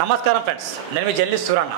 నమస్కారం ఫ్రెండ్స్, నేను మీ జర్నలిస్ట్ సూరన్న.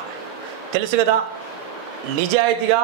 తెలుసు కదా, నిజాయితీగా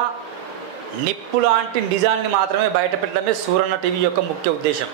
నిప్పు లాంటి నిజాన్ని మాత్రమే బయటపెట్టడమే సూరన్న టీవీ యొక్క ముఖ్య ఉద్దేశం.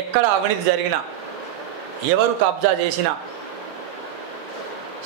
ఎక్కడ అవినీతి జరిగినా, ఎవరు కబ్జా చేసినా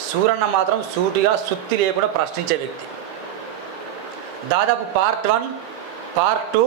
సూరన్న మాత్రం సూటిగా సుత్తి లేకుండా ప్రశ్నించే వ్యక్తి. దాదాపు పార్ట్ 1, పార్ట్ 2,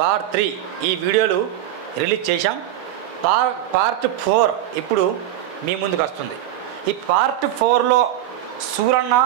పార్ట్ 3 ఈ వీడియోలు రిలీజ్ చేశాం. పార్ట్ 4 ఇప్పుడు మీ ముందుకు వస్తుంది. ఈ పార్ట్ 4లో సూరన్న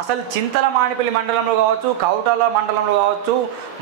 అసలు చింతలమానిపల్లి మండలంలో కావచ్చు, కౌటాల మండలంలో కావచ్చు,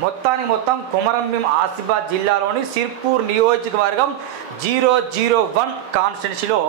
మొత్తం కొమరంభీం ఆసిఫాబాద్ జిల్లాలోని సిర్పూర్ నియోజకవర్గం 001 కాన్స్టిట్యున్సీలో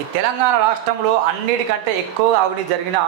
ఈ తెలంగాణ రాష్ట్రంలో అన్నిటికంటే ఎక్కువగా అవినీతి జరిగిన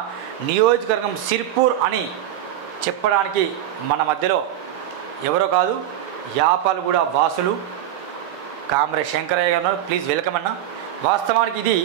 నియోజకవర్గం సిర్పూర్ అని చెప్పడానికి మన మధ్యలో ఎవరో కాదు, యాపాలగూడ వాసులు కామ్రేడ్ శంకరయ్య గారు ఉన్నారు. ప్లీజ్ వెల్కమ్ అన్న. వాస్తవానికి ఇది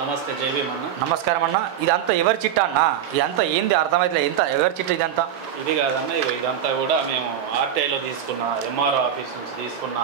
నమస్తే, జై భీమ్ అన్న. నమస్కారం అన్న. ఇదంతా ఎవరి చిట్టా అన్న? ఇదంతా ఏంది అర్థమైతే ఎంత ఎవరి చిట్ట ఇదంతా? ఇది కాదన్న, ఇదంతా కూడా మేము ఆర్టీఐలో తీసుకున్న ఎంఆర్ఓ ఆఫీస్ నుంచి తీసుకున్న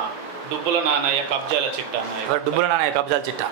డుబ్బుల నానయ్య కబ్జాల చిట్టా అన్న. ఎవరు డుబ్బుల నానయ్య కబ్జాల చిట్టా?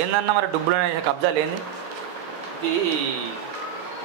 ఏందన్న మరి డుబ్బుల నానయ్య కబ్జాలు ఏంది? ఇది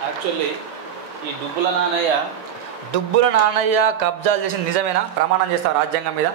యాక్చువల్లీ ఈ డుబ్బుల నానయ్య కబ్జాలు చేసి నిజమేనా? ప్రమాణం చేస్తావు రాజ్యాంగం మీద?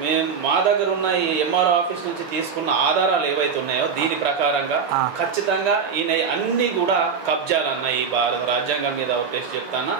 మేము మా దగ్గర ఉన్న ఈ ఎంఆర్ఓ ఆఫీస్ నుంచి తీసుకున్న ఆధారాలు ఏవైతే ఉన్నాయో దీని ప్రకారంగా ఖచ్చితంగా ఈయన అన్ని కూడా కబ్జాలు అన్న. ఈ భారత రాజ్యాంగం మీద ఉద్దేశం చెప్తానా,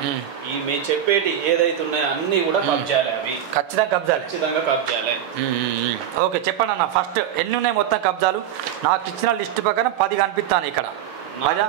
ఈ మేము చెప్పేటి ఏదైతే ఉన్నాయో అన్ని కూడా కబ్జాలే. అవి ఖచ్చితంగా కబ్జాలే. ఓకే, చెప్పండి అన్న. ఫస్ట్ ఎన్ని ఉన్నాయి మొత్తం కబ్జాలు? నాకు ఇచ్చిన లిస్ట్ ప్రకారం 10 కనిపిస్తాను ఇక్కడ.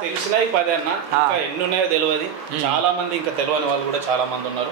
తెలిసినవి 10 అన్న, ఇంకా ఎన్ని ఉన్నాయో తెలియదు. చాలా మంది ఇంకా తెలియని వాళ్ళు కూడా చాలా మంది ఉన్నారు.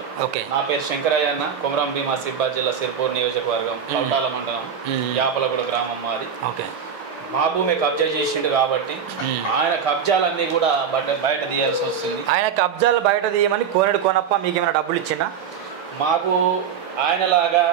నా పేరు శంకరయ్య అన్న, కొమరంభీం ఆసిఫాబాద్ జిల్లా సిర్పూర్ నియోజకవర్గం కౌటాల మండలం యాపలగూడ గ్రామం మాది. మా భూమి కబ్జా చేసిండు కాబట్టి ఆయన కబ్జాలన్నీ కూడా బయట తీయాల్సి వస్తుంది. ఆయన కబ్జాలు బయట తీయమని కోనేడు కోనప్ప మీకు ఏమైనా డబ్బులు ఇచ్చిందా? మాకు ఆయనలాగా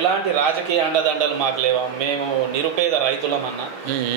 ఎలాంటి రాజకీయ అండదండలు మాకు లేవా. మేము నిరుపేద రైతులమన్నా.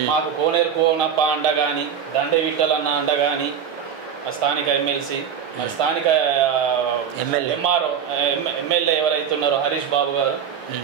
మాకు కోనేరు కోనప్ప అండ కానీ, దండే విట్టలన్న అండ కానీ, స్థానిక ఎమ్మెల్సీ, స్థానిక ఎంఆర్ఓ ఎమ్మెల్యే ఎవరైతే ఉన్నారో హరీష్ బాబు గారు,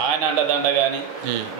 ఆయన అండదండ కానీ,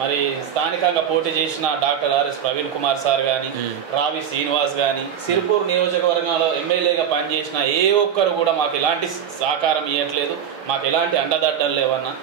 మరి స్థానికంగా పోటీ చేసిన doctor RS Praveen Kumar sir కానీ, రావి శ్రీనివాస్ కానీ, సిర్పూర్ నియోజకవర్గంలో ఎమ్మెల్యేగా పనిచేసిన ఏ ఒక్కరు కూడా మాకు ఎలాంటి సహకారం ఇవ్వట్లేదు. మాకు ఎలాంటి అండదండలు లేవన్నా.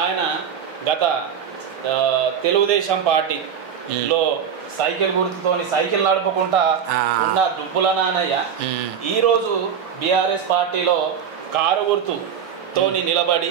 ఆయన గత తెలుగుదేశం పార్టీలో సైకిల్ గుర్తుతోని సైకిల్ నడుపుకుంటా ఉన్న డుబ్బుల నానయ్య ఈరోజు బీఆర్ఎస్ పార్టీలో కారు గుర్తుతోని నిలబడి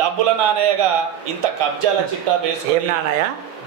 డబ్బుల నానయ్యగా ఇంత కబ్జాల చిట్టా వేసుకుని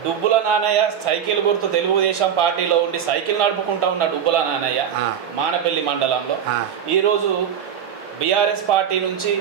డుబ్బుల నానయ్య సైకిల్ గుర్తు తెలుగుదేశం పార్టీలో ఉండి సైకిల్ నడుపుకుంటా ఉన్న డుబ్బుల నానయ్య మానపల్లి మండలంలో ఈరోజు బీఆర్ఎస్ పార్టీ నుంచి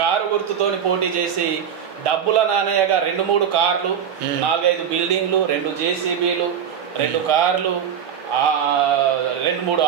కారు గుర్తుతోని పోటీ చేసి డబ్బుల నానయ్యగా 2-3 కార్లు, 4-5 బిల్డింగ్లు, 2 జేసీబీలు, 2 కార్లు, 2-3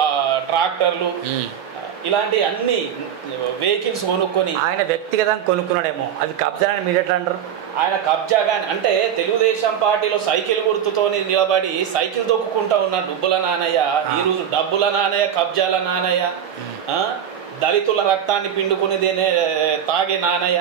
ట్రాక్టర్లు, ఇలాంటి అన్ని వెహికల్స్ కొనుక్కొని ఆయన వ్యక్తిగతంగా కొనుక్కున్నాడేమో. అది కబ్జా అని మీరు ఎట్లా అంటారు? ఆయన కబ్జా కానీ అంటే తెలుగుదేశం పార్టీలో సైకిల్ గుర్తుతోని నిలబడి సైకిల్ దొక్కుకుంటా ఉన్న డుబ్బుల నానయ్య ఈరోజు డబ్బుల నానయ్య, కబ్జాల నానయ్య, దళితుల రక్తాన్ని పిండుకుని తాగే నానయ్య,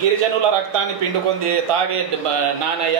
గిరిజనుల రక్తాన్ని పిండుకొని తాగే నానయ్య,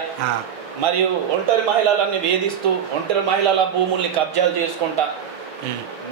మరియు ఒంటరి మహిళలన్నీ వేధిస్తూ ఒంటరి మహిళల భూముల్ని కబ్జాలు చేసుకుంటా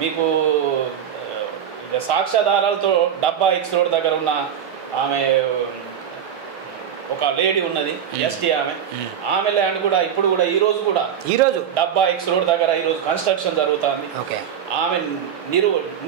మీకు సాక్ష్యాధారాలతో డబ్బా ఎక్స్ రోడ్ దగ్గర ఉన్న ఆమె ఒక లేడీ ఉన్నది, ఎస్టీ ఆమె ల్యాండ్ కూడా ఇప్పుడు కూడా ఈరోజు డబ్బా ఎక్స్ రోడ్ దగ్గర ఈరోజు కన్స్ట్రక్షన్ జరుగుతుంది. ఆమె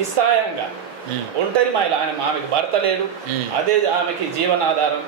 నిస్సహాయంగా ఒంటరి మహిళ, ఆమెకి భర్త లేడు, అదే ఆమెకి జీవనాధారం.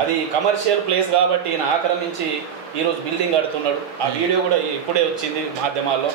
అది కమర్షియల్ ప్లేస్ కాబట్టి ఈయన ఆక్రమించి ఈరోజు బిల్డింగ్ కడుతున్నాడు. ఆ వీడియో కూడా ఇప్పుడే వచ్చింది మాధ్యమాల్లో.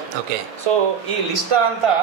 సో ఈ లిస్ట్ అంతా,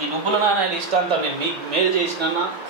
ఈ డుబ్బుల నానయ్య లిస్ట్ అంతా నేను మీకు మెయిల్ చేసిన,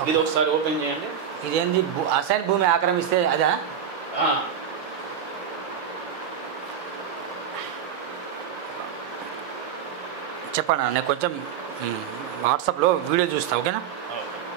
ఇది ఒకసారి ఓపెన్ చేయండి. ఇదేంది అసైన్ భూమి ఆక్రమిస్తే అదా? చెప్పండి, నేను కొంచెం వాట్సాప్లో వీడియో చూస్తా, ఓకేనా?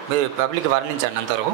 మీరు పబ్లిక్ వర్ణించండి అంతవరకు.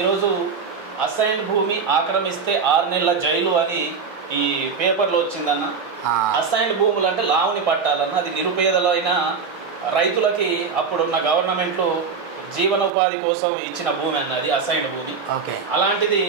ఈరోజు అసైన్ భూమి ఆక్రమిస్తే 6 నెలల జైలు అని ఈ పేపర్లో వచ్చిందన్న. అసైన్ భూములు అంటే లావుని పట్టాలన్న. అది నిరుపేదలైన రైతులకి అప్పుడున్న గవర్నమెంట్లు జీవనోపాధి కోసం ఇచ్చిన భూమి అన్నది అసైన్ భూమి. ఓకే. అలాంటిది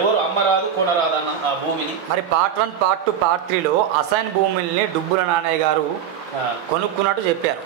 ఎవరు అమ్మరాదు కొనరాదు అన్న ఆ భూమిని. మరి పార్ట్ 1, పార్ట్ 2, పార్ట్ 3లో అసైన్ భూముల్ని డుబ్బుల నానయ్య గారు కొనుక్కున్నట్టు చెప్పారు.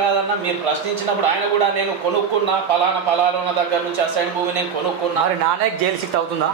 కాదన్నా, మీరు ప్రశ్నించినప్పుడు ఆయన కూడా నేను కొనుక్కున్నా ఫలానా దగ్గర నుంచి అసైన్ భూమి నేను కొనుక్కున్నా. మరి నానయ్యకి జైలు శిక్ష అవుతుందా?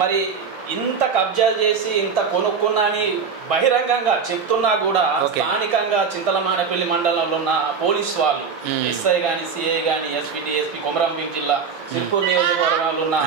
మరి ఇంత కబ్జా చేసి ఇంత కొనుక్కున్నా అని బహిరంగంగా చెప్తున్నా కూడా స్థానికంగా చింతలమానేపల్లి మండలంలో ఉన్న పోలీస్ వాళ్ళు ఎస్ఐ గాని, సిఐ గాని, ఎస్పీ, డిఎస్పీ, కొమరంభీం జిల్లా సిర్పూర్ నియోజకవర్గాల్లో ఉన్న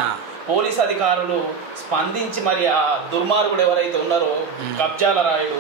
పోలీస్ అధికారులు స్పందించి మరి ఆ దుర్మార్గుడు ఎవరైతే ఉన్నారో కబ్జాల రాయుడు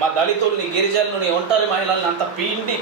మా దళితుల్ని, గిరిజనుల్ని, ఒంటరి మహిళల్ని అంత పీండి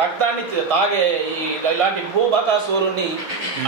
రక్తాన్ని తాగే ఇలాంటి భూబకాసురుని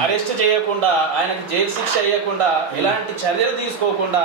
అరెస్ట్ చేయకుండా, ఆయనకి జైలు శిక్ష వేయకుండా, ఎలాంటి చర్యలు తీసుకోకుండా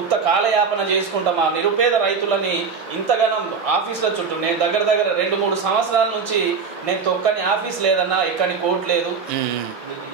ఉత్త కాలయాపన చేసుకుంటా మా నిరుపేద రైతులని ఇంతగానం ఆఫీసుల చుట్టూ నేను దగ్గర 2-3 సంవత్సరాల నుంచి నేను తొక్కని ఆఫీస్ లేదన్నా, ఎక్కని కోర్టు లేదు,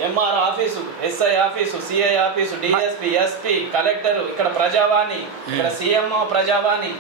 MR office, SI office, CI office, DSP, SP, collector, ఇక్కడ ప్రజావాణి, ఇక్కడ సీఎంఓ ప్రజావాణి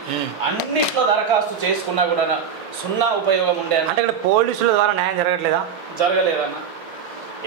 అన్నిట్లో దరఖాస్తు చేసుకున్నా కూడా సున్నా ఉపయోగం ఉండే. అంటే ఇక్కడ పోలీసుల ద్వారా న్యాయం జరగట్లేదా? జరగలేదన్న,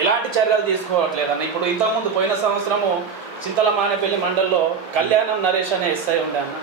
ఎలాంటి చర్యలు తీసుకోవట్లేదన్న. ఇప్పుడు ఇంతకుముందు పోయిన సంవత్సరము చింతలమానేపల్లి మండలంలో కళ్యాణం నరేష్ అనే ఎస్ఐ ఉండే అన్న.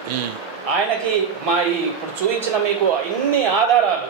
ఆయనకి మా ఇప్పుడు చూపించిన మీకు ఇన్ని ఆధారాలు,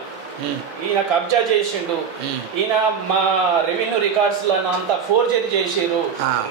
ఈయన కబ్జా చేసిండు, ఈయన మా రెవెన్యూ రికార్డ్స్ అంతా ఫోర్జరీ చేసిండు,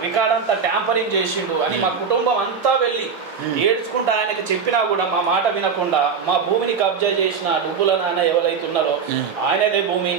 రికార్డ్ అంతా ట్యాంపరింగ్ చేసిండు అని మా కుటుంబం అంతా వెళ్ళి ఏడ్చుకుంటా ఆయనకి చెప్పినా కూడా మా మాట వినకుండా మా భూమిని కబ్జా చేసిన డుబ్బుల నాన్న ఎవరైతే ఉన్నారో ఆయనదే భూమి,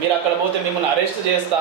మీరు అక్కడ పోతే మిమ్మల్ని అరెస్ట్ చేస్తా,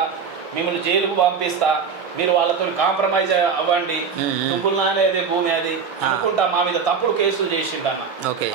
మిమ్మల్ని జైలుకు పంపిస్తా, మీరు వాళ్ళతో కాంప్రమైజ్ అవ్వండి, డుబ్బుల నానేదే భూమి అది అనుకుంటా మా మీద తప్పుడు కేసులు చేసిండన్న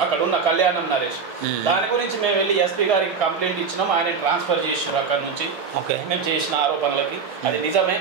అక్కడ ఉన్న కళ్యాణం నరేష్. దాని గురించి మేము వెళ్ళి ఎస్పీ గారికి కంప్లైంట్ ఇచ్చినాం, ఆయన ట్రాన్స్ఫర్ చేసారు అక్కడ నుంచి మేము చేసిన ఆరోపణలకి. అది నిజమే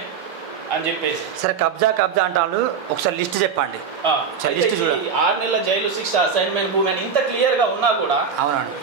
అని చెప్పేసి. సరే, కబ్జా అంటాను, ఒకసారి లిస్ట్ చెప్పండి. 6 నెలల జైలు శిక్ష, అసైన్మెంట్ భూమి అని ఇంత క్లియర్ గా ఉన్నా కూడా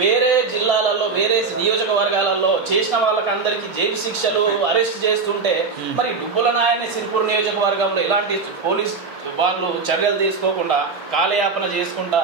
వేరే జిల్లాలలో, వేరే నియోజకవర్గాలలో చేసిన వాళ్ళకి అందరికి జైలు శిక్షలు అరెస్ట్ చేస్తుంటే మరి డుబ్బుల నాయని సిర్పూర్ నియోజకవర్గంలో ఇలాంటి పోలీస్ వాళ్ళు చర్యలు తీసుకోకుండా కాలయాపన చేసుకుంటా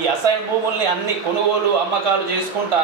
ఈ అసైన్ భూముల్ని అన్ని కొనుగోలు అమ్మకాలు చేసుకుంటా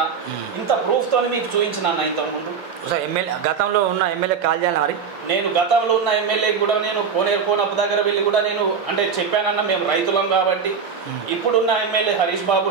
ఇంత ప్రూఫ్ తో మీకు చూపించిన అన్న. ఇంతకుముందు గతంలో ఉన్న ఎమ్మెల్యే కాల్ చేయాలి. మరి నేను గతంలో ఉన్న ఎమ్మెల్యే కూడా నేను కోనప్ప దగ్గర వెళ్ళి కూడా నేను అంటే చెప్పానన్నా, మేము రైతులం కాబట్టి. ఇప్పుడున్న ఎమ్మెల్యే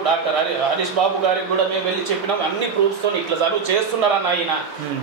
డాక్టర్ హరీష్ బాబు గారికి కూడా మేము వెళ్ళి చెప్పినాం, అన్ని ప్రూఫ్స్ తో ఇట్లా జరుగు చేస్తున్నారన్న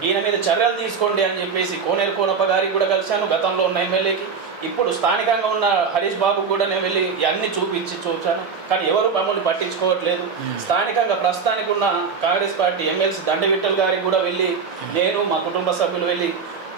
ఈయన మీద చర్యలు తీసుకోండి అని చెప్పేసి కోనప్ప గారికి కూడా కలిశాను, గతంలో ఉన్న ఎమ్మెల్యేకి. ఇప్పుడు స్థానికంగా ఉన్న హరీష్ బాబు కూడా నేను వెళ్ళి అన్ని చూపించాను, కానీ ఎవరు మమ్మల్ని పట్టించుకోవట్లేదు. స్థానికంగా ప్రస్తుతానికి ఉన్న కాంగ్రెస్ పార్టీ ఎమ్మెల్సీ దండి విఠల్ గారికి కూడా వెళ్ళి నేను మా కుటుంబ సభ్యులు వెళ్ళి,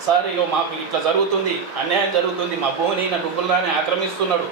సార్ ఇగో మాకు ఇట్లా జరుగుతుంది, అన్యాయం జరుగుతుంది, మా భూమిని నా డుబ్బుల్లానే ఆక్రమిస్తున్నాడు,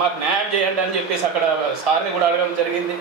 మాకు న్యాయం చేయండి అని చెప్పేసి అక్కడ సార్ని కూడా అడగడం జరిగింది.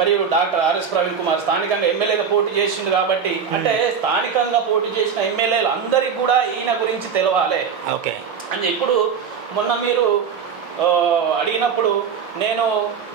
మరియు డాక్టర్ ఆర్ఎస్ ప్రవీణ్ కుమార్ స్థానికంగా ఎమ్మెల్యేగా పోటీ చేసిండు కాబట్టి, అంటే స్థానికంగా పోటీ చేసిన ఎమ్మెల్యేలు అందరికి కూడా ఈయన గురించి తెలవాలి అని. ఇప్పుడు మొన్న మీరు అడిగినప్పుడు నేను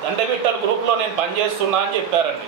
దండవిట్టల్ గ్రూప్లో నేను పనిచేస్తున్నా అని చెప్పారండి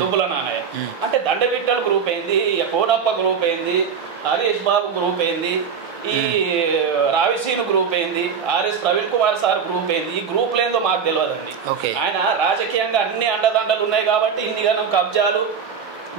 డుబ్బుల నానయ్య. అంటే దండవిట్టల్ గ్రూప్ ఏంది, కోనప్ప గ్రూప్ ఏంది, హరీష్ బాబు గ్రూప్ ఏంది, ఈ రావిసీను గ్రూప్ ఏంది, RS Praveen Kumar sir group ఏంది, ఈ గ్రూప్ లేదో మాకు తెలియదండి. ఆయన రాజకీయంగా అన్ని అండదండలు ఉన్నాయి కాబట్టి ఇన్ని గనం కబ్జాలు,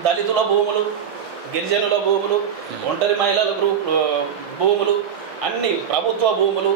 దళితుల భూములు, గిరిజనుల భూములు, ఒంటరి మహిళల భూములు, అన్ని ప్రభుత్వ భూములు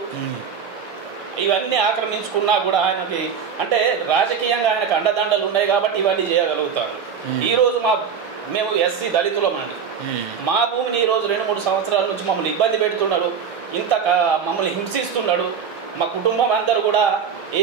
ఇవన్నీ ఆక్రమించుకున్నా కూడా ఆయనకి అంటే రాజకీయంగా ఆయనకు అండదండలు ఉన్నాయి కాబట్టి ఇవన్నీ చేయగలుగుతారు. ఈరోజు మేము ఎస్సీ దళితులం అండి, మా భూమిని ఈరోజు 2-3 సంవత్సరాల నుంచి మమ్మల్ని ఇబ్బంది పెడుతున్నాడు, ఇంత మమ్మల్ని హింసిస్తున్నాడు. మా కుటుంబం అందరూ కూడా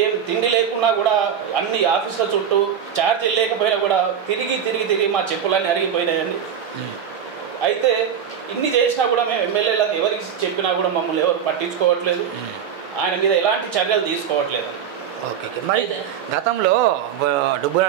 ఏం తిండి లేకున్నా కూడా అన్ని ఆఫీసుల చుట్టూ ఛార్జీలు లేకపోయినా కూడా తిరిగి మా చెప్పులన్నీ అరిగిపోయినాయండి. అయితే ఇన్ని చేసినా కూడా మేము ఎమ్మెల్యేలకు ఎవరికి చెప్పినా కూడా మమ్మల్ని ఎవరు పట్టించుకోవట్లేదు, ఆయన మీద ఎలాంటి చర్యలు తీసుకోవట్లేదు. మరి గతంలో డుబ్బుల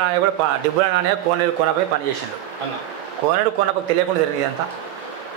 నానయ్య కోనపై పనిచేసిండు అన్న. కోనపకి తెలియకుండా జరిగింది అంతా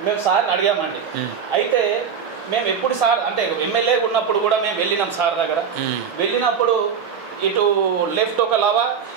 మేము సార్ని అడిగామండి. అయితే మేము ఎప్పుడు సార్ అంటే ఎమ్మెల్యే ఉన్నప్పుడు కూడా మేము వెళ్ళినాం సార్ దగ్గర. వెళ్ళినప్పుడు ఇటు లెఫ్ట్ ఒక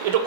ఇటు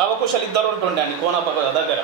లవకుశలు ఇద్దరు ఉంటుండే అండి కోనప్ప దగ్గర.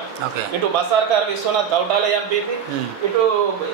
ఇటు బసార్కార్ విశ్వనాథ్ కౌటాలయ ఎంపీపీ, ఇటు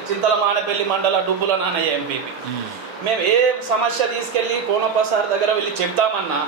చింతలమానేపల్లి మండల డుబ్బుల నానయ్య ఎంపీపీ. మేము ఏ సమస్య తీసుకెళ్ళి కోనప్ప సార్ దగ్గర వెళ్ళి చెప్తామన్నా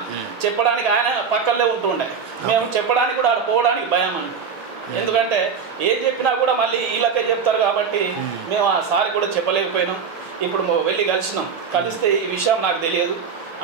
చెప్పడానికి ఆయన పక్కనే ఉంటుండే, మేము చెప్పడానికి కూడా ఆడ పోవడానికి భయం అండి. ఎందుకంటే ఏం చెప్పినా కూడా మళ్ళీ వీళ్ళకే చెప్తారు కాబట్టి మేము ఆ సారి కూడా చెప్పలేకపోయినాం. ఇప్పుడు వెళ్ళి కలిస్తే ఈ విషయం నాకు తెలియదు,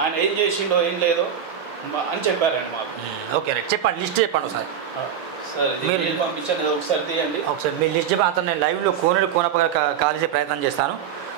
ఆయన ఏం చేసిండో ఏం లేదో అని చెప్పారండి మాకు. ఓకే రైట్, చెప్పండి లిస్ట్ చెప్పండి ఒకసారి. సరే మీరు పంపించండి, ఒకసారి తీయండి. ఒకసారి మీరు లిస్ట్ చెప్పి అంతా నేను లైవ్లో కోనేరు కోనప్ప గారు కాల్ చేసే ప్రయత్నం చేస్తాను.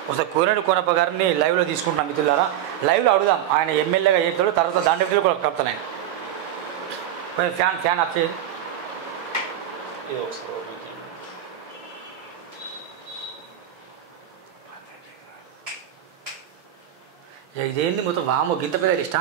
ఒకసారి కోనేరు కోనప్ప గారిని లైవ్లో తీసుకుంటున్నాం మిత్రులారా. లైవ్లో అడుగుదాం ఆయన ఎమ్మెల్యేగా చెప్తాడు, తర్వాత దాంట్లో కూడా కలుపుతాను ఆయన. ఫ్యాన్ ఆఫ్ చేయండి. ఇది ఒకసారి ఇదేంది మొత్తం వాము గింత పెద్ద లిస్టా?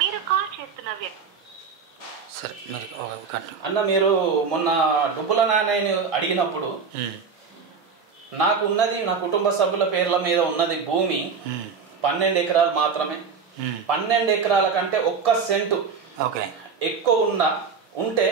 మీరు కాల్ చేస్తున్న వ్యక్తి సరే మీరు అన్న మీరు మొన్న డుబ్బుల నాన్నని అడిగినప్పుడు నాకు ఉన్నది నా కుటుంబ సభ్యుల పేర్ల మీద ఉన్నది భూమి 12 ఎకరాలు మాత్రమే. 12 ఎకరాల కంటే 1 సెంటు ఎక్కువ ఉంటే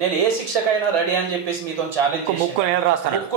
నేను ఏ శిక్షకైనా రెడీ అని చెప్పేసి మీతో ఛాలెంజ్ ముక్కు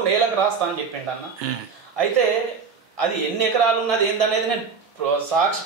నేలకు రాస్తా అని చెప్పిండు అన్న. అయితే అది ఎన్ని ఎకరాలు ఉన్నది ఏందనేది నేను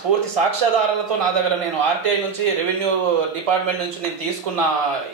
పూర్తి సాక్ష్యాధారాలతో నా దగ్గర నేను ఆర్టీఐ నుంచి రెవెన్యూ డిపార్ట్మెంట్ నుంచి నేను తీసుకున్న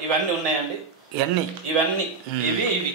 ఇవన్నీ ఉన్నాయండి. ఇవన్నీ ఇవి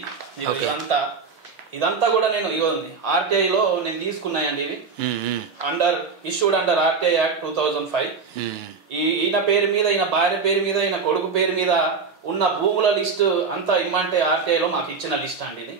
ఇదంతా కూడా నేను ఇవ్వండి ఆర్టీఐలో నేను తీసుకున్నాయండి. ఇవి ఇష్యూడ్ అండర్ ఆర్టీఐ యాక్ట్ 2005. ఈయన పేరు మీద, ఈయన భార్య పేరు మీద, ఈయన కొడుకు పేరు మీద ఉన్న భూముల లిస్ట్ అంతా ఇమ్మంటే ఆర్టీఐలో మాకు ఇచ్చిన లిస్ట్ అండి. ఇది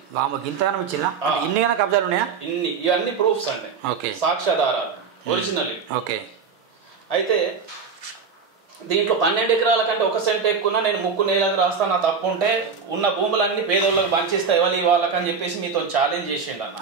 ఇవన్నీ ప్రూఫ్స్ అండి, సాక్ష్యాధారాలు, ఒరిజినల్. అయితే దీంట్లో 12 ఎకరాల కంటే 1 సెంట్ ఎక్కువ నేను ముక్కు నేలకు రాస్తా, నా తప్పు ఉంటే ఉన్న భూములన్నీ పేదోళ్ళకి పంచిస్తా ఎవరి వాళ్ళకని చెప్పేసి మీతో ఛాలెంజ్ చేసిండు అన్న.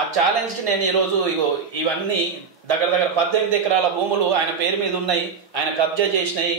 ఆ ఛాలెంజ్ కి నేను ఈరోజు ఇవన్నీ దగ్గర 18 ఎకరాల భూములు ఆయన పేరు మీద ఉన్నాయి, ఆయన కబ్జా చేసినాయి,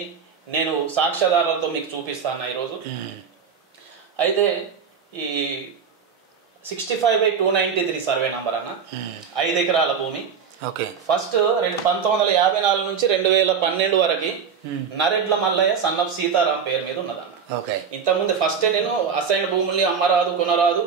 నేను సాక్ష్యాధారాలతో మీకు చూపిస్తాను ఈరోజు. అయితే ఈ 65/293 సర్వే నంబర్ అన్న, 5 ఎకరాల భూమి. ఫస్ట్ 1954 నుంచి 2012 వరకు నరెడ్ల మల్లయ్య సన్నప్ సీతారాం పేరు మీద ఉన్నదన్న. ఇంతకుముందు ఫస్టే నేను అసైన్ భూముల్ని అమ్మరాదు కొనరాదు,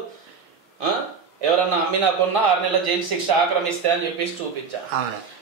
ఎవరన్నా అమ్మినా కొన్నా 6 నెలల జైలు శిక్ష ఆక్రమిస్తే అని చెప్పేసి చూపించా.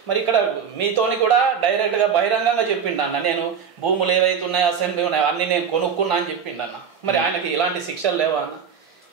మరి ఇక్కడ మీతోని కూడా డైరెక్ట్ గా బహిరంగంగా చెప్పిండు అన్న, నేను భూములు ఏవైతే ఉన్నాయో అసెంబ్లీ ఉన్నాయి అన్ని నేను కొనుక్కున్నా అని చెప్పిండు అన్న. మరి ఆయనకి ఇలాంటి శిక్షలు లేవా అన్న?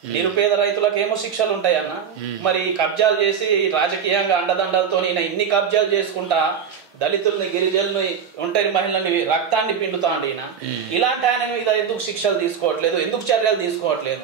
నిరుపేద రైతులకు ఏమో శిక్షలు ఉంటాయన్న, మరి కబ్జాలు చేసి రాజకీయంగా అండదండలతో ఈయన ఇన్ని కబ్జాలు చేసుకుంటా దళితుల్ని, గిరిజనుల్ని, ఒంటరి మహిళల్ని రక్తాన్ని పిండుతాండి ఈయన. ఇలాంటి ఆయన మీద ఎందుకు శిక్షలు తీసుకోవట్లేదు, ఎందుకు చర్యలు తీసుకోవట్లేదు?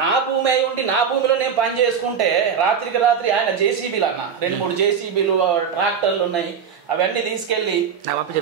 నా భూమి అయి ఉండి నా భూమిలో నేను పని చేసుకుంటే రాత్రికి రాత్రి ఆయన జేసీబీలు అన్న, 2-3 జేసీబీలు, ట్రాక్టర్లు ఉన్నాయి, అవన్నీ తీసుకెళ్ళి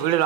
వీడియోలు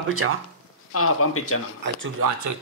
పంపించావా? పంపించాను,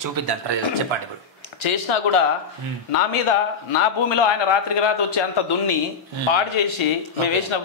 చూపిద్దాం ప్రజలు. చెప్పండి. ఇప్పుడు చేసినా కూడా నా మీద, నా భూమిలో ఆయన రాత్రికి రాత్రి వచ్చి అంత దున్ని పాడు చేసి, మేము వేసిన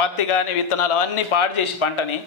పత్తి కానీ విత్తనాలు అవన్నీ పాడు చేసి పంటని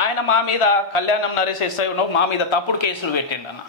ఆయన మా మీద, కళ్యాణం నరేష్ ఎస్ఐ మా మీద తప్పుడు కేసులు పెట్టిండు అన్న.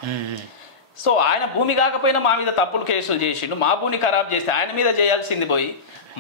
సో ఆయన భూమి కాకపోయినా మా మీద తప్పుడు కేసులు చేసిండు, మా భూమి ఖరాబ్ చేస్తే ఆయన మీద చేయాల్సింది పోయి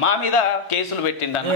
మా మీద కేసులు పెట్టిండు అన్న.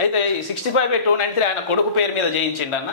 అయితే 65/293 ఆయన కొడుకు పేరు మీద చేయించిండు అన్న.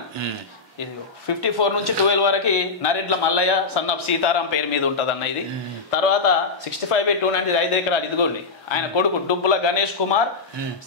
54 నుంచి 12 వరకు నరెడ్ల మల్లయ్య సన్నప్ సీతారాం పేరు మీద ఉంటుంది అన్న. ఇది తర్వాత 65/293 5 ఎకరాలు ఇదిగోండి ఆయన కొడుకు డుబ్బుల గణేష్ కుమార్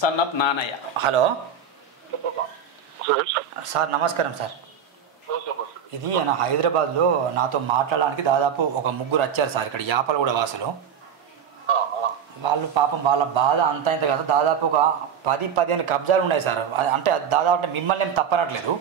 సన్నప్ నానయ్య. హలో సార్, నమస్కారం సార్. ఇది ఆయన హైదరాబాద్లో నాతో మాట్లాడడానికి దాదాపు ఒక 3 వచ్చారు సార్, ఇక్కడ యాపలగూడ వాసులు. వాళ్ళు పాపం వాళ్ళ బాధ అంతా ఇంత కదా, దాదాపు ఒక 10-15 కబ్జాలు ఉన్నాయి సార్. అంటే దాదాపు మిమ్మల్ని ఏం తప్పనట్లేదు,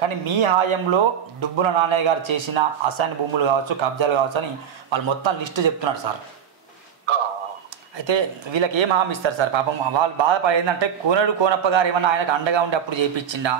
కానీ మీ హాయంలో డుబ్బుల నాన్నయ్య గారు చేసిన అసైన్ భూములు కావచ్చు, కబ్జాలు కావచ్చు అని వాళ్ళు మొత్తం లిస్టు చెప్తున్నారు సార్. అయితే వీళ్ళకి ఏం హామీ ఇస్తారు సార్? పాపం వాళ్ళు బాధపడి ఏంటంటే కోనేరు కోనప్ప గారు ఏమన్నా ఆయనకు అండగా ఉండి అప్పుడు చేయించిందా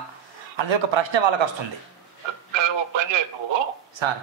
అనేది ఒక ప్రశ్న వాళ్ళకి వస్తుంది సార్.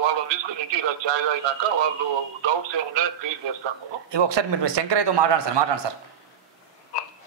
వాళ్ళని తీసుకుని ఇంటికి జాయిన్ అయినాక వాళ్ళు డౌట్స్ ఏమున్నాయో క్లియర్ చేస్తాను. ఇవి ఒకసారి మీరు శంకరయ్యతో మాట్లాడండి సార్.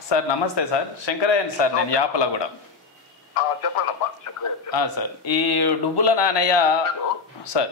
సార్ నమస్తే సార్, శంకరయ్య సార్, నేను యాపల కూడా. చెప్పండి అమ్మా శంకరయ్య. సార్ ఈ Dubbula Nanayya sir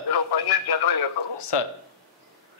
Shankarayya sir,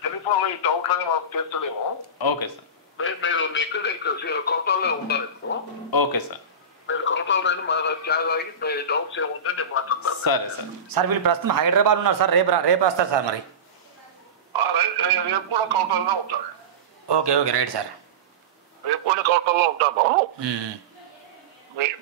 telephone లో ఈ డౌట్ అని మాకు తెలుసలేము. Okay sir. మీరు ఇక్కడ కొత్తలో ఉన్నారు. Okay sir. మీరు కొత్తలో మా డౌట్స్ ఏముంటే నేను మాట్లాడతాను. సరే సార్. సార్ వీళ్ళు ప్రస్తుతం హైదరాబాద్ ఉన్నారు సార్, రేపు వస్తారు సార్. మరి రేపు కూడా కొత్తలో ఉంటారు. Okay right sir. కొన్ని కౌంటర్లో ఉంటాను.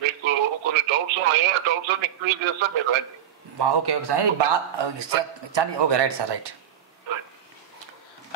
మీకు కొన్ని డౌట్స్ ఉన్నాయి, డౌట్స్ అన్ని క్లియర్ చేస్తే మీరు రండి. Okay okay sir okay right sir right.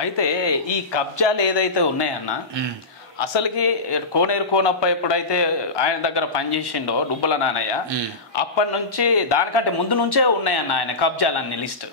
అయితే ఈ కబ్జాలు ఏదైతే ఉన్నాయన్న అసలుకి కోనేరు కోనప్ప ఎప్పుడైతే ఆయన దగ్గర పనిచేసిండో డుబ్బల నానయ్య అప్పటి నుంచి దానికంటే ముందు నుంచే ఉన్నాయన్న ఆయన కబ్జాలన్నీ లిస్ట్.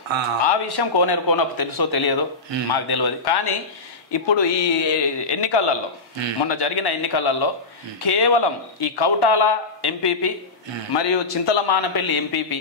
ఆ విషయం కోనేరు కోనప్ప తెలుసో తెలియదో మాకు తెలియదు. కానీ ఇప్పుడు ఈ ఎన్నికలలో మొన్న జరిగిన ఎన్నికలలో కేవలం ఈ కౌటాల ఎంపీపీ మరియు చింతల మానపల్లి ఎంపీపీ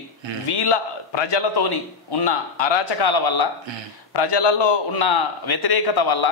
వీళ్ళ ప్రజలతోని ఉన్న అరాచకాల వల్ల, ప్రజలలో ఉన్న వ్యతిరేకత వల్ల,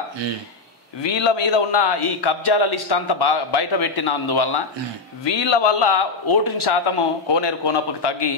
వీళ్ళ మీద ఉన్న ఈ కబ్జాల లిస్ట్ అంతా బయట పెట్టినందువల్ల వీళ్ళ వల్ల ఓటింగ్ శాతము కోనేరు కోనప్పకి తగ్గి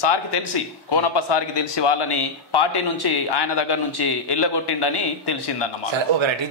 సార్కి తెలిసి కోనప్ప సార్కి తెలిసి వాళ్ళని పార్టీ నుంచి ఆయన దగ్గర నుంచి ఎల్లగొట్టిండని తెలిసిందన్నమాట.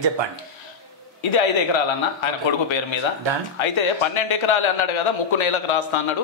చెప్పండి. ఇది 5 ఎకరాలన్న ఆయన కొడుకు పేరు మీద. అయితే 12 ఎకరాలు అన్నాడు కదా, ముక్కు నేలకు రాస్తా అన్నాడు.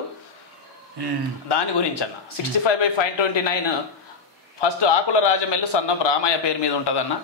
దాని గురించి అన్న 65/529 ఫస్ట్ ఆకుల రాజమెల్లు సన్నపు రామయ్య పేరు మీద ఉంటదన్న.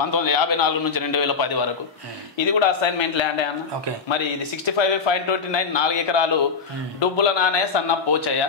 1954 నుంచి 2010 వరకు. ఇది కూడా అసైన్మెంట్ ల్యాండ్ అన్న. మరి ఇది 65/529 4 ఎకరాలు డుబ్బుల నానయ్య సన్నపు పోచయ్య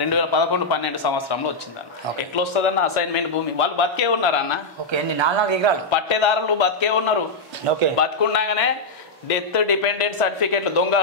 2011-12 సంవత్సరంలో వచ్చిందన్న. ఎట్లా వస్తుందన్న అసైన్మెంట్ భూమి? వాళ్ళు బతికే ఉన్నారు అన్న. పట్టేదారులు బతికే ఉన్నారు. బతుకుండగానే డెత్ డిపెండెంట్ సర్టిఫికేట్లు, దొంగ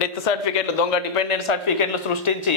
డెత్ సర్టిఫికేట్లు, దొంగ డిపెండెంట్ సర్టిఫికేట్లు సృష్టించి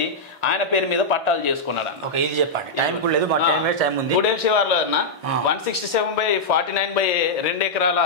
ఆయన పేరు మీద పట్టాలు చేసుకున్నాడు అన్న. ఇది చెప్పండి. గూడెం శివార్లో అన్న 167/49 2 ఎకరాల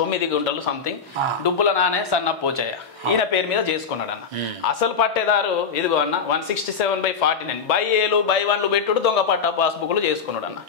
9 గుంటలు సంథింగ్ డుబ్బుల నానే సన్న పోచయ్య ఈయన పేరు మీద చేసుకున్నాడు అన్న. అసలు పట్టేదారు ఇదిగో అన్న 167/49 బై ఏలు బై 1లు పెట్టుడు దొంగ పట్టా పాస్బుక్లు చేసుకున్నాడు అన్న.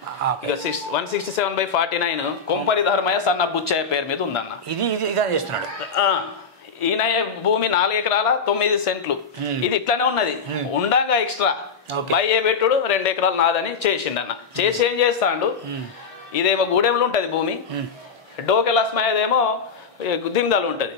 ఇక 167/49 కొంపరి ధర్మయ్య సన్న బుచ్చయ్య పేరు మీద ఉందన్న. ఇది చేస్తున్నాడు ఈయన భూమి 4 ఎకరాల 9 సెంట్లు. ఇది ఇట్లానే ఉన్నది. ఉండంగా ఎక్స్ట్రా బై ఏ పెట్టుడు 2 ఎకరాలు నాదని చేసిండన్న. చేసి ఏం చేస్తాడు, ఇదేమో గూడెంలో ఉంటది భూమి, డోకెలాస్మయ్యదేమో దింగలు ఉంటది.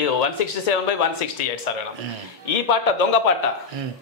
ఇది 167/168 సర్వే. ఈ పట్ట దొంగ పట్ట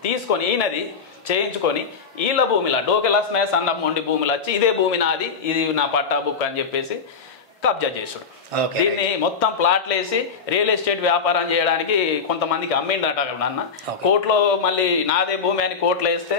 తీసుకొని ఈయనది చేయించుకొని వీళ్ళ భూమిలా డోకెలాస్మయ్య సన్న మొండి భూమిలో వచ్చి ఇదే భూమి నాది, ఇది నా పట్టా బుక్ అని చెప్పేసి కబ్జా చేసుడు. దీన్ని మొత్తం ప్లాట్లు వేసి రియల్ ఎస్టేట్ వ్యాపారం చేయడానికి కొంతమందికి అమ్మిండట అన్న. కోర్టులో మళ్ళీ నాదే భూమి అని కోర్టులో వేస్తే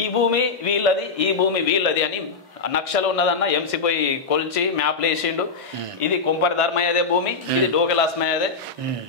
ఈ భూమి వీళ్ళది, ఈ భూమి వీళ్ళది అని నక్షలు ఉన్నదన్న. ఎంసీ పోయి కొలిచి మ్యాప్లు వేసిండు. ఇది కొంపరి ధర్మయ్యదే భూమి, ఇది డోకెలాస్మయ్యదే.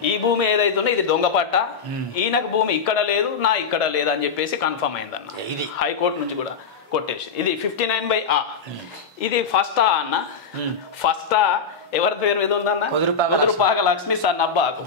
ఈ భూమి ఏదైతుందో ఇది దొంగ పట్ట, ఈయనకు భూమి ఇక్కడ లేదు, నా ఇక్కడ లేదు అని చెప్పేసి కన్ఫర్మ్ అయిందన్న. ఇది హైకోర్టు నుంచి కూడా కొట్టేసి. ఇది 59/A. ఇది ఫస్ట్ ఆ అన్న. ఫస్ట్ ఆ ఎవరి పేరు మీద ఉందన్న? కుదురుపాక లక్ష్మి సన్న అబ్బాకు.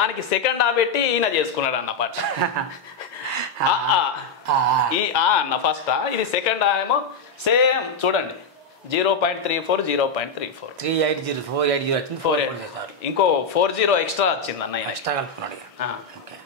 దానికి సెకండ్ ఆ పెట్టి ఈయన చేసుకున్నాడు అన్న పట్ట. ఈ ఆ అన్న ఫస్ట్ ఆ, ఇది సెకండ్ ఆ ఏమో సేమ్ చూడండి 0.34 0.34 380 ఇంకో 40 ఎక్స్ట్రా వచ్చింది అన్న. ఎక్స్ట్రా కలుపుకున్నాడు.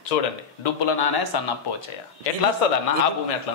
చూడండి డుబ్బుల నానే సన్నప్ప వచ్చాయ ఎట్లా వస్తుంది అన్న ఆ భూమి ఎట్లా?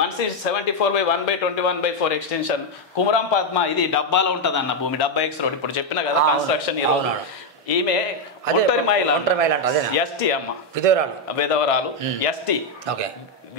174/1/21/4 ఎక్స్టెన్షన్ కుమరం పద్మ. ఇది డబ్బాలో ఉంటది అన్న భూమి, 70X రోడ్. ఇప్పుడు చెప్పిన కదా కన్స్ట్రక్షన్. ఈమె ఒంటరి మహిళ, ఎస్టీ అమ్మ, విధవరాలు, ఎస్టీ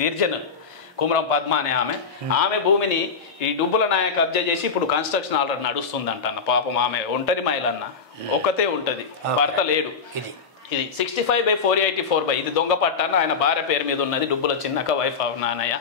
గిరిజన కుమరం పద్మ అనే ఆమె భూమిని ఈ డుబ్బుల నాయ కబ్జా చేసి ఇప్పుడు కన్స్ట్రక్షన్ ఆల్రెడీ నడుస్తుందంట అన్న. పాపం ఆమె ఒంటరి మహిళ అన్న, ఒక్కతే ఉంటది, భర్త లేడు. ఇది 65/484 ఇది దొంగ పట్ట అన్న. ఆయన భార్య పేరు మీద ఉన్నది, డుబ్బుల చిన్నక వైఫ్ ఆఫ్ నానయ్య.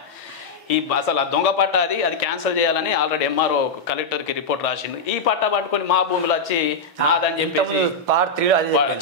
ఈ అసలు ఆ దొంగ పట్ట అది క్యాన్సిల్ చేయాలని ఆల్రెడీ ఎంఆర్ఓ కలెక్టర్కి రిపోర్ట్ రాసింది. ఈ పట్ట పట్టుకొని మా భూమిలో వచ్చి నాదని చెప్పేసి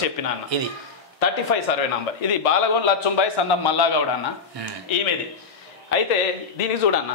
చెప్పిన అన్న. ఇది 35 సర్వే నంబర్. ఇది బాలగోన్ లచ్చుంబాయి సన్నం మల్లాగౌడ్ అన్న ఈమెది. అయితే దీనికి చూడన్న,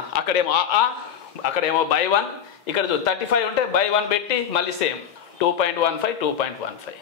అక్కడేమో బై 1, ఇక్కడ 35 ఉంటే బై 1 పెట్టి మళ్ళీ సేమ్ 2.15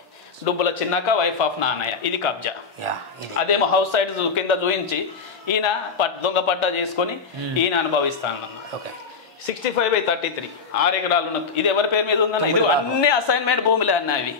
డుబ్బుల చిన్నక వైఫ్ ఆఫ్ నానయ్య. ఇది కబ్జా. అదేమో హౌస్ సైడ్ కింద చూయించి ఈయన దొంగ పట్టా చేసుకొని ఈయన అనుభవిస్తానన్న. 65/33 6 ఎకరాలు ఉన్న. ఇది ఎవరి పేరు మీద ఉందన్న? ఇది అన్ని అసైన్మెంట్ భూములే అన్న. అవి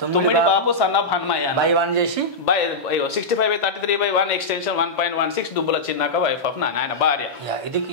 తొమ్మిది బాబు సన్న హన్మయ్య బై 1 చేసి 65/33/1 ఎక్స్టెన్షన్ 1.16 డుబ్బుల చిన్నక వైఫ్ ఆఫ్ నాన్న ఆయన భార్య.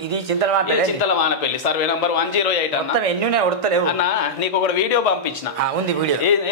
ఇది చింతల మానపల్లి సర్వే నంబర్ 108 అన్న. అన్న నీకు ఒక వీడియో పంపించిన.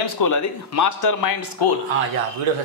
ఏం స్కూల్ అది? Master mind school.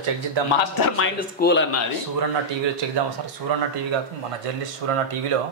చెక్ చేద్దాం. మాస్టర్ మైండ్ స్కూల్ అన్న. అది సూరన్న టీవీలో చెక్ చేద్దాం సార్. సూరన్న టీవీ కాదు, మన జర్నలిస్ట్ సూరన్న టీవీలో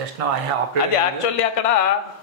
జస్ట్ నౌ ఐ హావ్ అది యాక్చువల్లీ అక్కడ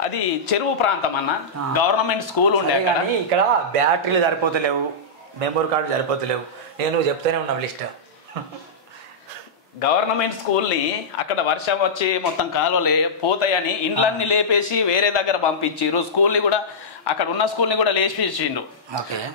అది చెరువు ప్రాంతం అన్న, గవర్నమెంట్ స్కూల్ ఉండే అక్కడ. కానీ ఇక్కడ బ్యాటరీలు సరిపోతలేవు, మెమరీ కార్డు సరిపోతలేవు, నేను చెప్తూనే ఉన్నాం లిస్ట్. గవర్నమెంట్ స్కూల్ని అక్కడ వర్షం వచ్చి మొత్తం కాలువలు పోతాయని ఇండ్లన్నీ లేపేసి వేరే దగ్గర పంపించారు. స్కూల్ని కూడా అక్కడ ఉన్న స్కూల్ని కూడా లేచిపించిండు.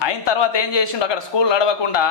అయిన తర్వాత ఏం చేసిండు, అక్కడ స్కూల్ నడవకుండా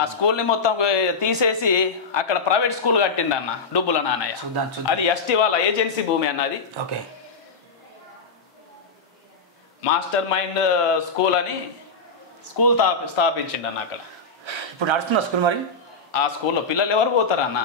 ఆ స్కూల్ని మొత్తం తీసేసి అక్కడ ప్రైవేట్ స్కూల్ కట్టిండు అన్న డుబ్బుల నానయ్య. అది ఎస్టీ వాళ్ళ ఏజెన్సీ భూమి అన్నది. మాస్టర్ మైండ్ స్కూల్ అని స్కూల్ స్థాపించిండు అన్న అక్కడ. ఇప్పుడు నడుస్తున్న స్కూల్ మరి ఆ స్కూల్లో పిల్లలు ఎవరు పోతారన్న,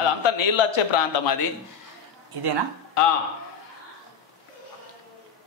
అదంతా నీళ్ళు వచ్చే ప్రాంతం అది. ఇదేనా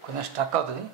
కొంచెం స్ట్రక్ అవుతుంది.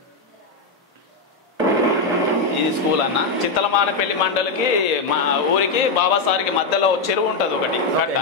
ఇది స్కూల్ అన్న చింతలమానపల్లి మండలికి మా ఊరికి బాబాసారికి మధ్యలో చెరువు ఉంటుంది ఒకటి కట్ట,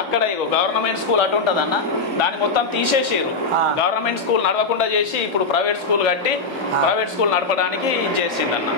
అక్కడ గవర్నమెంట్ స్కూల్ అటు ఉంటుంది అన్న. దాన్ని మొత్తం తీసేసారు, గవర్నమెంట్ స్కూల్ నడవకుండా చేసి ఇప్పుడు ప్రైవేట్ స్కూల్ కట్టి ప్రైవేట్ స్కూల్ నడపడానికి ఇది చేసింది అన్న.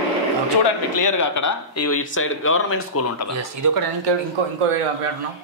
చూడండి క్లియర్ గా అక్కడ ఇటు సైడ్ గవర్నమెంట్ స్కూల్ ఉంటుంది. ఇది ఒకటి ఇంకో వీడియో పంపించున్నాం.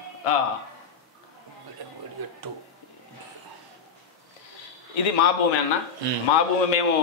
ఇది మా భూమి అన్న. మా భూమి మేము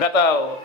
గత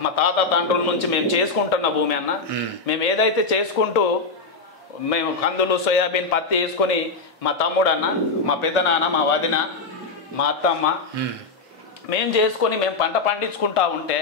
మా తాత తండ్రుల నుంచి మేము చేసుకుంటున్న భూమి అన్న. మేము ఏదైతే చేసుకుంటూ మేము కందులు సోయాబీన్ పత్తి వేసుకొని మా తమ్ముడు అన్న, మా పెద్దనాన్న, మా వదిన, మా అత్తమ్మ మేము చేసుకొని మేము పంట పండించుకుంటా ఉంటే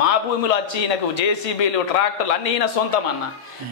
మా భూమిలో వచ్చి ఈయనకు జేసీబీలు ట్రాక్టర్లు అన్నీ ఈయన సొంతం అన్న.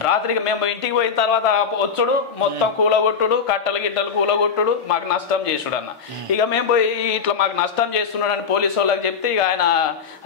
రాత్రికి మేము ఇంటికి పోయిన తర్వాత వచ్చుడు మొత్తం కూలగొట్టుడు, కట్టలు గిట్టలు కూలగొట్టుడు, మాకు నష్టం చేసుడు అన్న. ఇక మేము పోయి ఇట్లా మాకు నష్టం చేస్తున్నాడు అని పోలీసు వాళ్ళకి చెప్తే ఇక ఆయన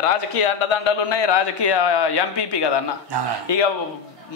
రాజకీయ అండదండలు ఉన్నాయి, రాజకీయ ఎంపీపీ కదన్న. ఇక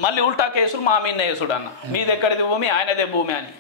మళ్ళీ ఉల్టా కేసులు మా మీద వేసుడు అన్న, మీది ఎక్కడిది భూమి ఆయనదే భూమి అని.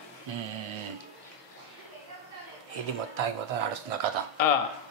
ఇది మొత్తం నడుస్తుందా కథ?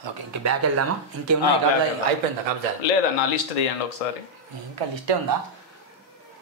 ఓకే, ఇంక బ్యాక్ వెళ్దామా? ఇంకేమన్నా అయిపోయిందా కబ్జా? లేదన్నా లిస్ట్ తీయండి ఒకసారి. ఇంకా లిస్టే ఉందా?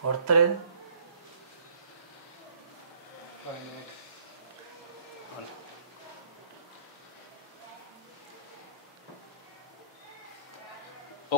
కొడతలేదు.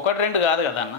ఒకటి రెండు కాదు కదా అన్న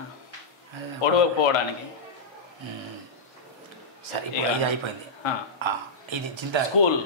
ఒడవకపోవడానికి. సరే ఇది అయిపోయింది. ఇది చింత స్కూల్.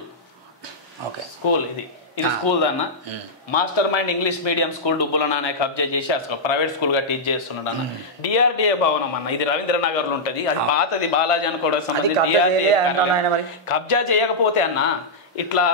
ఓకే స్కూల్ ఇది స్కూల్ అన్న. Master mind English medium school Dubbula నానే కబ్జా చేసి అసలు ప్రైవేట్ స్కూల్ గా టీచ్ చేస్తున్నాడు అన్న. డిఆర్డిఏ భవనం అన్న, ఇది రవీంద్రనగర్ లో ఉంటది. అది పాతది బాలాజీ అనుకోవడం. కబ్జా చేయకపోతే అన్న ఇట్లా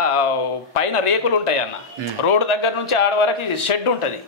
పైన రేకులు ఉంటాయి అన్న, రోడ్డు దగ్గర నుంచి ఆడ వరకు షెడ్ ఉంటది,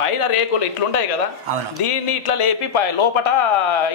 పైన రేకులు ఇట్లుంటాయి కదా, దీన్ని ఇట్లా లేపి లోపట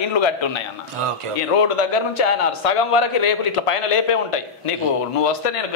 ఇండ్లు కట్టి ఉన్నాయి అన్న. ఈ రోడ్డు దగ్గర నుంచి ఆయన సగం వరకు రేకులు ఇట్లా పైన లేపే ఉంటాయి. నీకు నువ్వు వస్తే నేను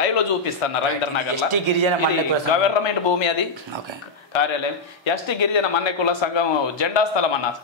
లైవ్ లో చూపిస్తాను. రవీంద్రనగర్ గవర్నమెంట్ భూమి అది కార్యాలయం. ఎస్టీ గిరిజన మన్నెకుల సంఘం జెండా స్థలం అన్న,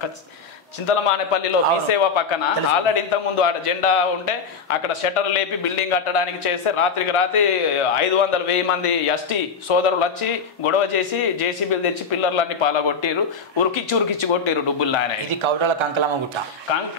చింతలమానేపల్లిలో మీ సేవ పక్కన. ఆల్రెడీ ఇంతకు ముందు ఆడ జెండా ఉంటే అక్కడ షట్టర్ లేపి బిల్డింగ్ కట్టడానికి చేస్తే రాత్రికి రాత్రి 500-1000 మంది ఎస్టీ సోదరులు వచ్చి గొడవ చేసి జేసీబీలు తెచ్చి పిల్లర్లన్నీ పాలగొట్టిరు, ఉరికిచ్చి కొట్టిరు డుబ్బులు ఆయన. ఇది కౌటాల కంకలమ్మ గుట్ట.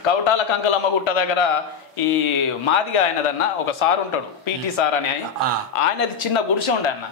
కౌటాల కంకలమ్మ గుట్ట దగ్గర ఈ మాదిగా ఆయనదన్న ఒక సార్ ఉంటాడు, పీటీ సార్ అని. ఆయనది చిన్న గుడిసె ఉండే అన్న.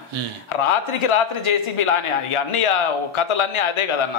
రాత్రికి రాత్రి జేసీబీలు ఆయన అన్ని కథలన్నీ అదే కదన్న,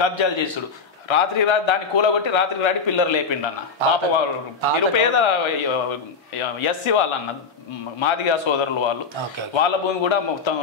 కబ్జాలు చేసుడు. రాత్రి దాన్ని కూలగొట్టి రాత్రి రాడి పిల్లర్ లేపిండు అన్న. పాప వాళ్ళు నిరుపేద ఎస్సీ వాళ్ళన్న, మాదిగా సోదరులు వాళ్ళు. వాళ్ళ భూమి కూడా మొత్తం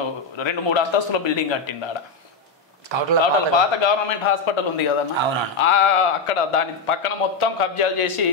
2-3 అంతస్తుల బిల్డింగ్ కట్టిండు ఆడ. పాత గవర్నమెంట్ హాస్పిటల్ ఉంది కదన్న, అక్కడ దాని పక్కన మొత్తం కబ్జాలు చేసి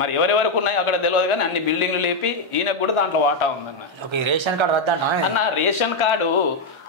మరి ఎవరెవరికి ఉన్నాయి అక్కడ తెలియదు కానీ అన్ని బిల్డింగ్లు లేపి ఈయనకు కూడా దాంట్లో వాటా ఉందన్న. రేషన్ కార్డు వద్ద అన్న, రేషన్ కార్డు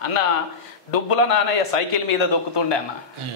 అన్న డుబ్బుల నానయ్య సైకిల్ మీద దొక్కుతుండే అన్న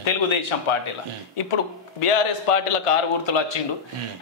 తెలుగుదేశం పార్టీలో. ఇప్పుడు బీఆర్ఎస్ పార్టీలో కారు గుర్తులు వచ్చిండు,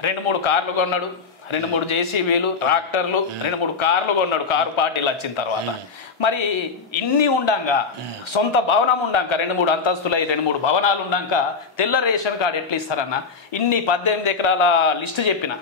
2-3 కార్లు కొన్నాడు, 2-3 జేసీబీలు, ట్రాక్టర్లు, 2-3 కార్లు కొన్నాడు కారు పార్టీలు వచ్చిన తర్వాత. మరి ఇన్ని ఉండంగా, సొంత భవనం ఉండాక, 2-3 అంతస్తులు 2-3 భవనాలు ఉండాక తెల్ల రేషన్ కార్డు ఎట్లా ఇస్తారన్న? ఇన్ని 18 ఎకరాల లిస్టు చెప్పిన,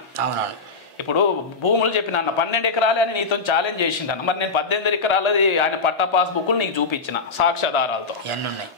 ఇప్పుడు భూములు చెప్పిన అన్న 12 ఎకరాలే అని నీతో ఛాలెంజ్ చేసిండన్న. మరి నేను 18 ఎకరాలది ఆయన పట్టా పాస్ బుక్లు నీకు చూపించిన సాక్ష్యాధారాలతో.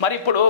మరి ఇప్పుడు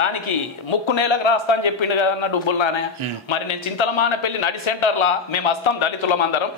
దానికి ముక్కు నేలకు రాస్తా అని చెప్పిండు కదన్న డుబ్బులు నానే. మరి నేను చింతలమానేపల్లి నడి సెంటర్లా మేము వస్తాం దళితులం అందరం,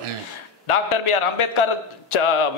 డాక్టర్ బిఆర్ అంబేద్కర్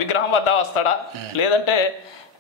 విగ్రహం వద్ద వస్తాడా, లేదంటే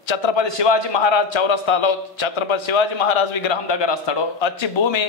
ఛత్రపతి శివాజీ మహారాజ్ చౌరస్తాలో ఛత్రపతి శివాజీ మహారాజ్ విగ్రహం దగ్గర వస్తాడో వచ్చి భూమి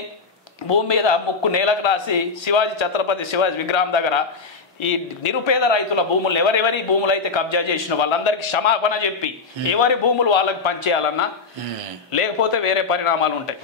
మీద ముక్కు నేలకు రాసి ఛత్రపతి శివాజీ విగ్రహం దగ్గర ఈ నిరుపేద రైతుల భూములు ఎవరెవరి భూములు అయితే కబ్జా చేసిన వాళ్ళందరికీ క్షమాపణ చెప్పి ఎవరి భూములు వాళ్ళకి పంచేయాలన్నా లేకపోతే వేరే పరిణామాలు ఉంటాయి.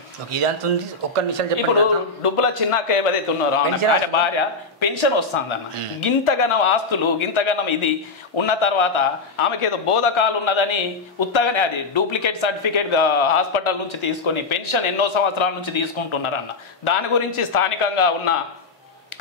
ఇప్పుడు డుబ్బుల చిన్నాక ఏదైతే ఉన్నారో ఆయన భార్య పెన్షన్ వస్తుందన్న, గింతగనం ఆస్తులు గింతగనం ఇది ఉన్న తర్వాత ఆమెకి ఏదో బోధకాలు ఉన్నదని ఉత్తగానే అది డూప్లికేట్ సర్టిఫికేట్ హాస్పిటల్ నుంచి తీసుకొని పెన్షన్ ఎన్నో సంవత్సరాల నుంచి తీసుకుంటున్నారన్న. దాని గురించి స్థానికంగా ఉన్న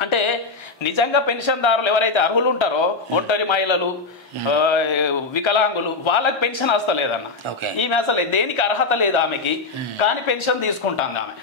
అంటే నిజంగా పెన్షన్దారులు ఎవరైతే అర్హులు ఉంటారో ఒంటరి మహిళలు వికలాంగులు వాళ్ళకి పెన్షన్ వస్తలేదన్న. ఈమె అసలు దేనికి అర్హత లేదు ఆమెకి, కానీ పెన్షన్ తీసుకుంటాంది ఆమె.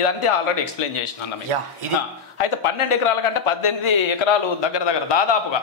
ఇదంతా ఆల్రెడీ ఎక్స్ప్లెయిన్ చేసిన అన్న. అయితే 12 ఎకరాల కంటే 18 ఎకరాలు దగ్గర దగ్గర దాదాపుగా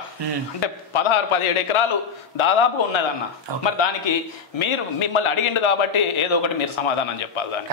అంటే 16-17 ఎకరాలు దాదాపుగా ఉన్నదన్న. మరి దానికి మీరు మిమ్మల్ని అడిగిండు కాబట్టి ఏదో ఒకటి మీరు సమాధానం చెప్పాలి. దానికి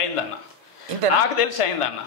అయిందన్న, నాకు తెలిసి అయిందన్న.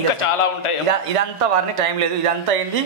ఇంకా చాలా ఉంటాయి. ఇదంతా వారిని టైం లేదు, ఇదంతా అయింది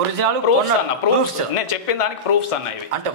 ఒరిజినల్ ప్రూఫ్స్ అన్న. ప్రూఫ్స్ నేను చెప్పిన దానికి ప్రూఫ్స్ అన్న. ఇవి అంటే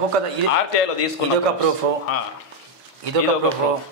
ఆర్టీఐలో తీసుకున్న ఇదొక ప్రూఫ్, ఇదొక ప్రూఫ్.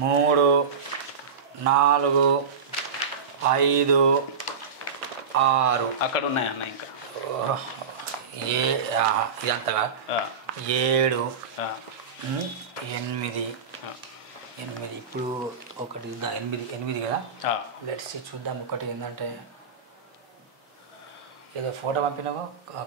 3, 4, 5, 6 అక్కడ ఉన్నాయన్న. ఇంకా ఇదంతగా 7, 8. ఇప్పుడు ఒకటి 8 కదా. లెట్స్ చూద్దాం. ఒకటి ఏంటంటే ఏదో ఫోటో పంపినామో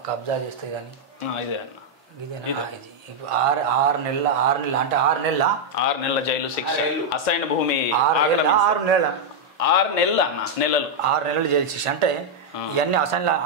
కబ్జా చేస్తే కానీ ఇదేనా ఇది. ఇప్పుడు 6 నెలల అంటే 6 నెలల జైలు శిక్ష, అసైన్ భూమి 6 నెలల 6 నెలలు అన్న. 6 నెలలు జైలు శిక్ష. అంటే ఇవన్నీ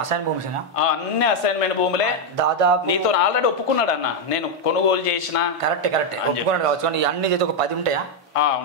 అసైన్ భూమిసేనా? అన్ని అసైన్మెంట్ భూములే. దాదాపు నీతో ఆల్రెడీ ఒప్పుకున్నాడు అన్న, నేను కొనుగోలు చేసిన. కరెక్ట్ ఒప్పుకున్నాడు కావచ్చు. కానీ అన్ని చేతి ఒక 10 ఉంటాయా?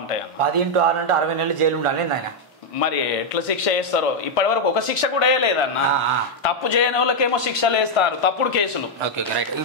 ఉంటాయి. 10 × 6 అంటే 60 నెలలు జైలు ఉండాలి ఆయన. మరి ఎట్లా శిక్ష వేస్తారో ఇప్పటి వరకు ఒక శిక్ష కూడా వేయలేదన్న. తప్పు చేయని వాళ్ళకేమో శిక్షలు వేస్తారు, తప్పుడు కేసులు.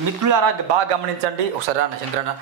మిత్రులారా బాగా గమనించండి ఒకసారి అన్న శంకరన్న.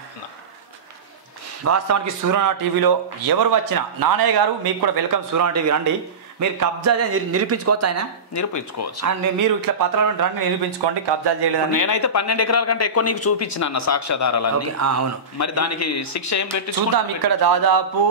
వాస్తవానికి సూర్యనా టీవీలో ఎవరు వచ్చినా నానయ్య గారు మీకు కూడా వెల్కమ్. సూర్యనా టీవీ రండి, మీరు కబ్జా నిరూపించుకోవచ్చు. ఆయన నిరూపించుకోవచ్చు. మీరు ఇట్లా పత్రాలు రండి నిరూపించుకోండి కబ్జా చేయలేదు. నేనైతే 12 ఎకరాల కంటే ఎక్కువ నీకు చూపించిన అన్న సాక్ష్యాధారాలు. అవును. మరి దానికి శిక్ష ఏం పెట్టి చూద్దాం. ఇక్కడ దాదాపు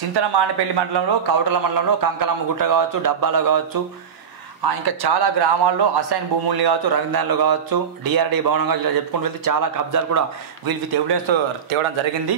చింతనమానేపల్లి మండలంలో, కౌటల మండలంలో, కంకలమ్మ గుట్ట కావచ్చు, డబ్బాలో కావచ్చు, ఇంకా చాలా గ్రామాల్లో అసైన్ భూముల్ని కావచ్చు, రంగదాన్లో కావచ్చు, డిఆర్డీ భవనం కావచ్చు, ఇలా చెప్పుకుంటూ వెళ్తే చాలా కబ్జాలు కూడా వీళ్ళు విత్ ఎవిడెన్స్తో తేవడం జరిగింది.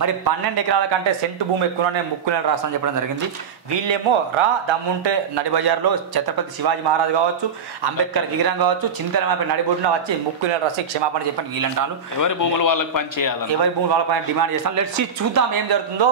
మరి 12 ఎకరాల కంటే సెంటు భూమి ఎక్కువనే ముక్కులని రాస్తామని చెప్పడం జరిగింది. వీళ్ళేమో దమ్ముంటే నడి బజార్లో ఛత్రపతి శివాజీ మహారాజ్ కావచ్చు, అంబేద్కర్ విగ్రహం కావచ్చు, చింతనమాపై నడిబొడ్డున వచ్చి ముక్కులని రాసి క్షమాపణ చెప్పని వీళ్ళంటాను. ఎవరి భూములు వాళ్ళకి పని చేయాలి, ఎవరి భూములు వాళ్ళ పైన డిమాండ్ చేస్తాను. లెట్స్ చూద్దాం ఏం జరుగుతుందో.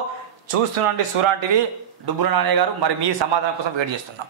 చూస్తున్నాండి సూర్యనా టీవీ. డుబ్బుల నానయ్య గారు. మరి మీ సమాధానం కోసం వెయిట్ చేస్తున్నాం.